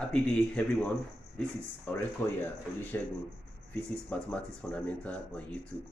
Happy day, everyone. This is Orekoya Olusegun, Physics Mathematics Fundamental on YouTube.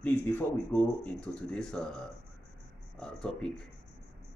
Please, before we go into today's topic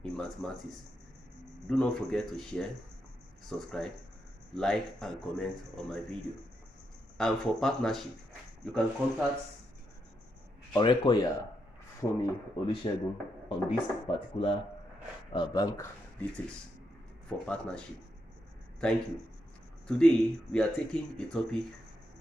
in mathematics, do not forget to share, subscribe, like, and comment on my video. And for partnership, you can contact Orekoya Olusegun on this particular bank details for partnership. Thank you. Today we are taking a topic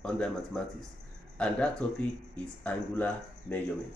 under mathematics, and that topic is angular measurement.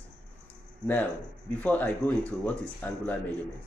Now, before I go into what is angular measurement,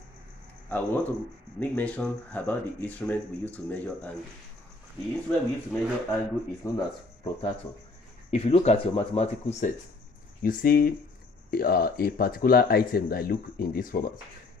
I want to make mention about the instrument we use to measure angle. The instrument we use to measure angle is known as protractor. If you look at your mathematical set, you see a particular item that look in this format.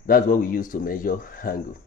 That's what we use to measure angle.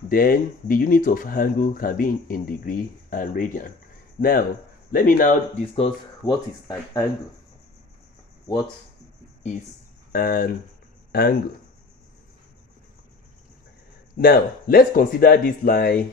Then the unit of angle can be in degree and radian. Now, let me now discuss what is an angle. What is an angle? Now, let's consider this line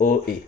OA.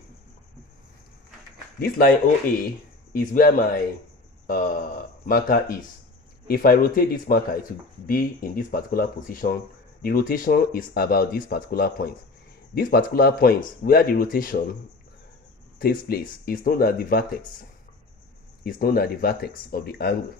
This line OA is where my marker is. If I rotate this marker, it will be in this particular position. The rotation is about this particular point. This particular point where the rotation takes place is known as the vertex. It's known as the vertex of the angle.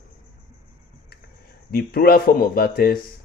The plural form of vertex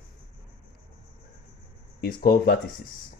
is called vertices.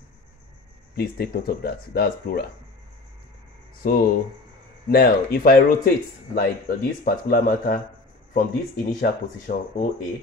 Please take note of that. That's plural. So now, if I rotate like this particular marker from this initial position OA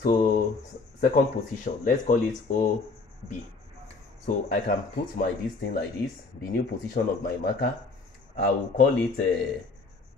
to second position, let's call it OB. So I can put my this thing like this, the new position of my marker. I will call it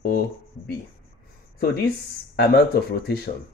OB. So this amount of rotation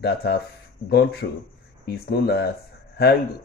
that I've gone through is known as angle.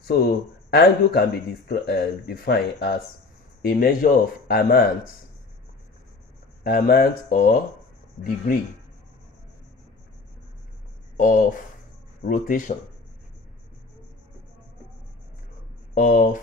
So angle can be defined as a measure of amount or degree of rotation of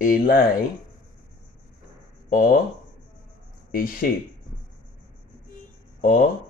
a line or a shape or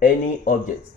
any object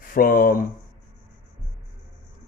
from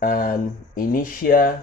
an initial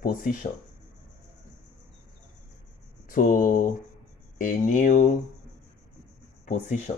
position to a new position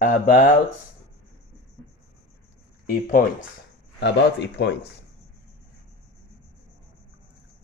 about a point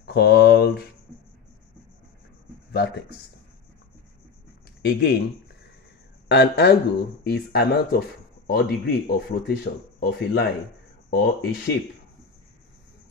called vertex. Again, an angle is amount of or degree of rotation of a line or a shape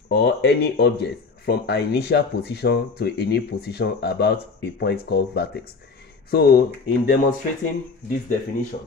or any object from an initial position to a new position about a point called vertex. So in demonstrating this definition,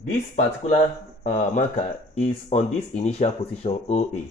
this particular marker is on this initial position OA.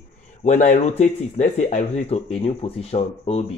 When I rotate it, let's say I rotate to a new position OB,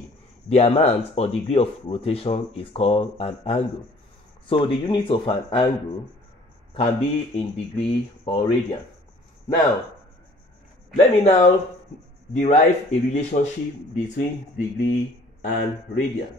the amount or degree of rotation is called an angle. So the unit of an angle can be in degree or radian. Now, let me now derive a relationship between degree and radian.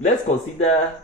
Let's consider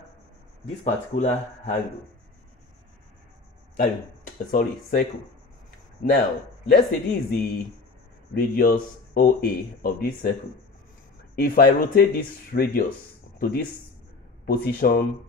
this particular angle. Circle. Now, let's say this is the radius OA of this circle. If I rotate this radius to this position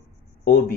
OB,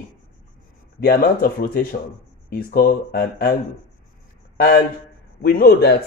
the amount of rotation is called an angle. And we know that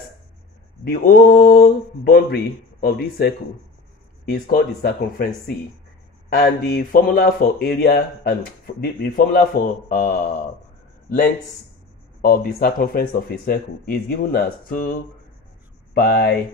the whole boundary of this circle is called the circumference C. And the formula for area and the formula for length of the circumference of a circle is given as 2 pi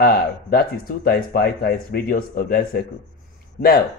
r. That is 2 times pi times radius of that circle. Now,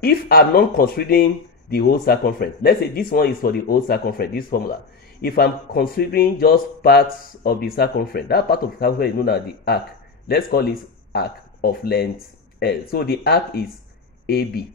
if I'm not considering the whole circumference, let's say this one is for the whole circumference, this formula. If I'm considering just parts of the circumference, that part of the circumference is known as the arc. Let's call it arc of length L. So the arc is AB.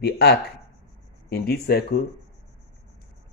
The arc in this circle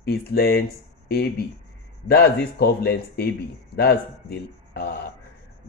is length AB. That's this curve length AB. That's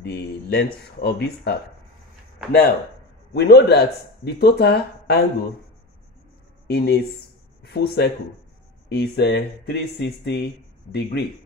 the length of this arc. Now we know that the total angle in a full circle is 360 degree.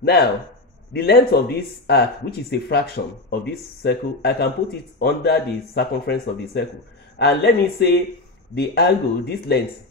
Now the length of this arc, which is a fraction of this circle, I can put it under the circumference of the circle, and let me say the angle, this length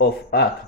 of arc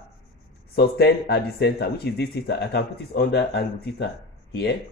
sustained at the center, which is this theta, I can put it under angle theta here.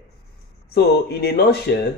So in a nutshell,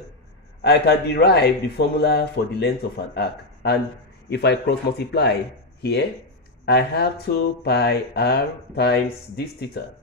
I can derive the formula for the length of an arc, and if I cross multiply here, I have 2 pi r times this theta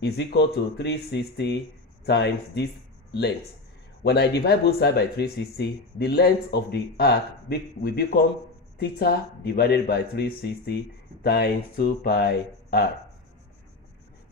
is equal to 360 times this length. When I divide both sides by 360, the length of the arc will become theta divided by 360 times 2 pi r.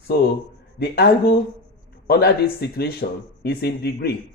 So the angle under this situation is in degree.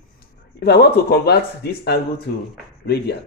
If I want to convert this angle to radian,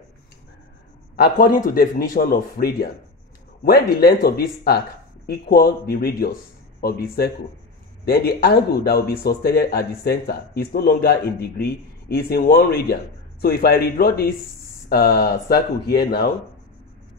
according to definition of radian, when the length of this arc equals the radius of the circle, then the angle that will be sustained at the center is no longer in degree, it's in 1 radian. So if I redraw this circle here now,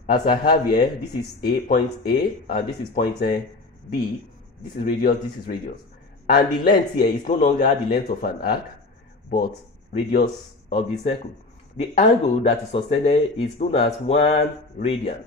as I have here, this is point A, and this is point B. This is radius, this is radius. And the length here is no longer the length of an arc, but radius of the circle. The angle that is sustained is known as 1 radian.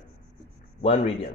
1 radian.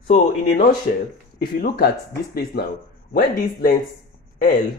So in a nutshell, if you look at this place now, when this length L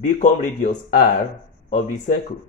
become radius R of the circle,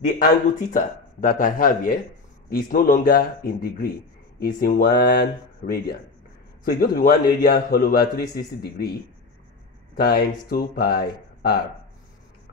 the angle theta that I have here is no longer in degree, it's in 1 radian. So it's going to be 1 radian all over 360 degree times 2 pi r.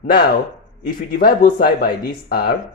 Now, if you divide both sides by this r,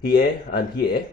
here and here,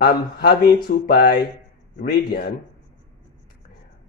I'm having 2 pi radian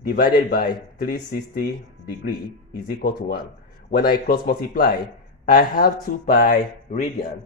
divided by 360 degree is equal to 1. When I cross multiply, I have 2 pi radian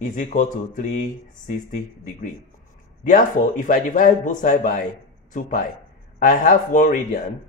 is equal to 360 degree. Therefore, if I divide both sides by 2 pi, I have 1 radian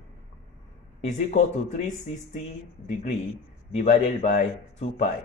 is equal to 360 degree divided by 2 pi.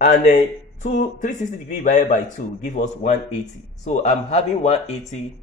And 360 degree divided by 2 give us 180. So I'm having 180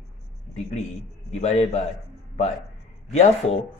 degree divided by pi. Therefore,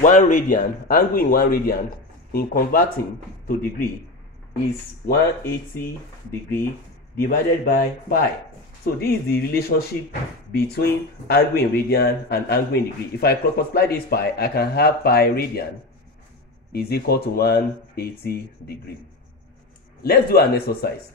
1 radian, angle in 1 radian, in converting to degree, is 180 degree divided by pi. So this is the relationship between angle in radian and angle in degree. If I cross multiply this pi, I can have pi radian is equal to 180 degree. Let's do an exercise.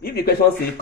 If the question says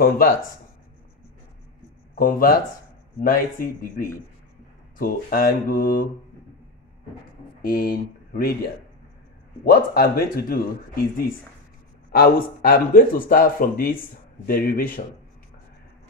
convert 90 degree to angle in radian, what I'm going to do is this. I'm going to start from this derivation.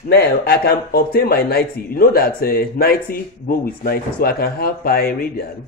Now I can obtain my 90. You know that 90 go with 90, so I can have pi radian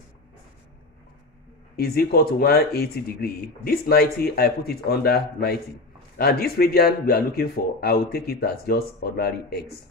is equal to 180 degree. This 90, I put it under 90, and this radian we are looking for, I will take it as just ordinary x.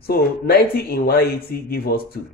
So 90 in 180 give us 2.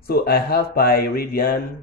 So I have pi radian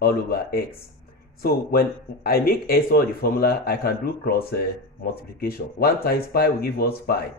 all over x. So when I make x or the formula, I can do cross multiplication. 1 times pi will give us pi,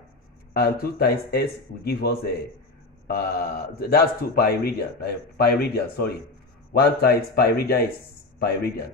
and 2 times s will give us that's 2 pi radian, sorry. 1 times pi radian is pi radian.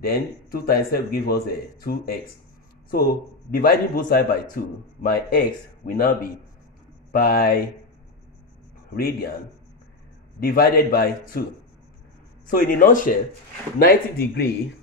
Then 2 times s will give us 2x. So dividing both sides by 2, my x will now be pi radian divided by 2. So in a nutshell, 90 degree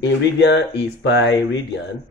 in radian is pi radian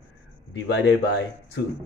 divided by 2.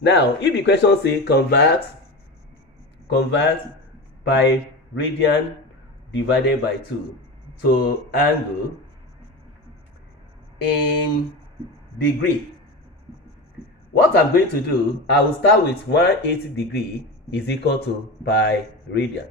Now, if the question says convert pi radian divided by 2 to angle in degree, what I'm going to do, I will start with 180 degree is equal to pi radian.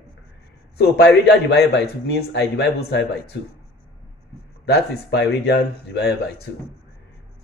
So pi radian divided by 2 means I divide both sides by 2. That is pi radian divided by 2,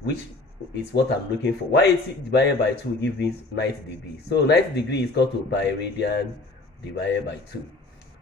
which is what I'm looking for. 180 divided by 2 gives me 90 degrees. So 90 degrees is equal to pi radian divided by 2.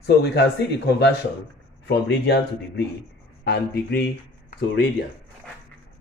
So we can see the conversion from radian to degree and degree to radian.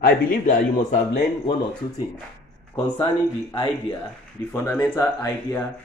I believe that you must have learned one or two things concerning the fundamental idea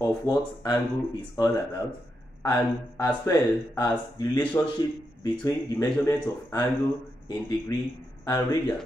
of what angle is all about, and as well as the relationship between the measurement of angle in degree and radian.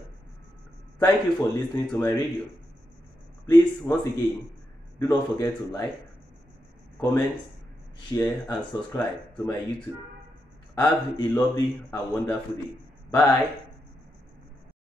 Thank you for listening to my radio. Please, once again, do not forget to like, comment, share, and subscribe to my YouTube. Have a lovely and wonderful day. Bye.